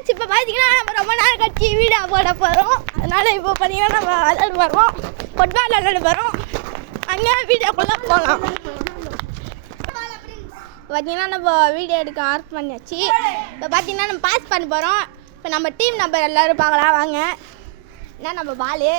Friends, இப்போ பார்த்தீங்கன்னா நம்ம ரொம்ப நாள் கட்சி வீடியோ போட போகிறோம். அதனால் இப்போ பார்த்தீங்கன்னா நம்ம விளையாட போகிறோம், ஃபுட்பால் விளையாட போகிறோம். அங்கே வீடியோக்குள்ளே போகலாம். பார்த்தீங்கன்னா நம்ம வீடியோ எடுக்க ஆர்ட் பண்ணியாச்சு. இப்போ பார்த்தீங்கன்னா நம்ம பாஸ் பண்ண போகிறோம். இப்போ நம்ம டீம் நம்பர் எல்லோரும் பார்க்கலாம் வாங்க. என்ன நம்ம பாலு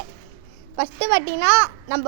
ஃபஸ்ட்டு பார்த்தீங்கன்னா நம்ம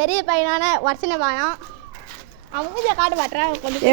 பெரிய பையனான வர்ஷனை வாயம் அவங்க மூஞ்ச காட்ட மாட்டேறான் கொஞ்சம்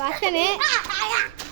வர்ஷனு.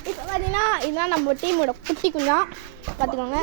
இப்போ பார்த்தீங்கன்னா இதுதான் நம்ம டீமோட குட்டி குஞ்சம் பார்த்துக்கோங்க.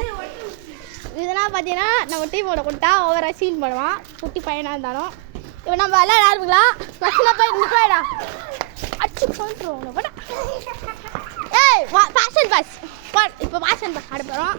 இதெல்லாம் பார்த்தீங்கன்னா நம்ம டீமோட குட்டா ஓவராக சீன் பண்ணுவான் குட்டி பையனாக இருந்தாலும். இப்போ நம்ம விளையாட ஆரம்பிக்கலாம். வர்ஷனா போய் இந்த போயிடா அச்சு போட்டுருவோம். ஏய் ஃபேஷன் பாஸ் இப்போ ஃபேஷன் பாஸ் ஆட போகிறோம்.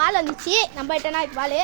பால் வந்துச்சு நம்ம கிட்டனா இப்போ பால்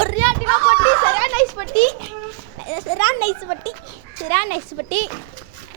ஒரு ரியாட்டினா பட்டி சரியான நைஸ் பட்டி சரியான நைஸ் பட்டி சரியான நைஸ் பட்டி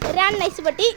சரியான நைஸ் பட்டி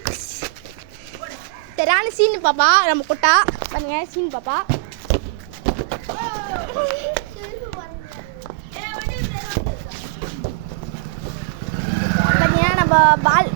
சரியான சீன் பாப்பா நம்ம குட்டா பாருங்க சீன் பாப்பா. பார்த்தீங்கன்னா நம்ம பால்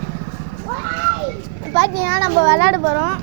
பார்த்தீங்கன்னா நம்ம விளையாட போகிறோம்.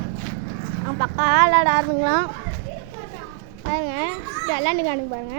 அவங்க பக்கா விளையாட ஆரம்பிக்கலாம் பாருங்க. விளையாண்டுக்கானுங்க பாருங்க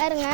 பாருங்க.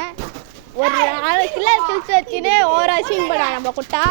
ஒரு 4 கிலோ கிழிச்சு வச்சுன்னு ஓவரா சீன் பண்ணா நம்ம குட்டா.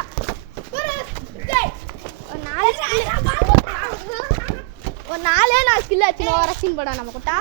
ஒரு 4 கிலோ வச்சுன்னு ஓவரா சீன் பண்ணா நம்ம குட்டா.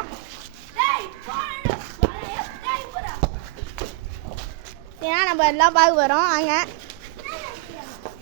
ஏன்னா நம்ம எல்லாம் பார்க்க போகிறோம். அங்கே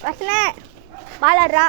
பசங்க பாலாடுறா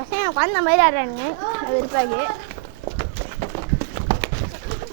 பசங்க குழந்த மாதிரி ஆடுறானுங்க விருப்பாக்கு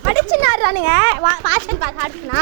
அடிச்சுன்னு ஆடுறானுங்க. ஃபேஷன் பாஸ் ஆடுச்சுன்னா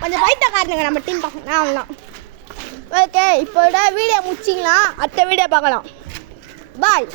கொஞ்சம் பைத்தக்காரனுங்க நம்ம டீம் பசங்க அவங்களாம். ஓகே, இப்போ வீடியோ முடிச்சிக்கலாம். அடுத்த வீடியோ பார்க்கலாம். பாய்.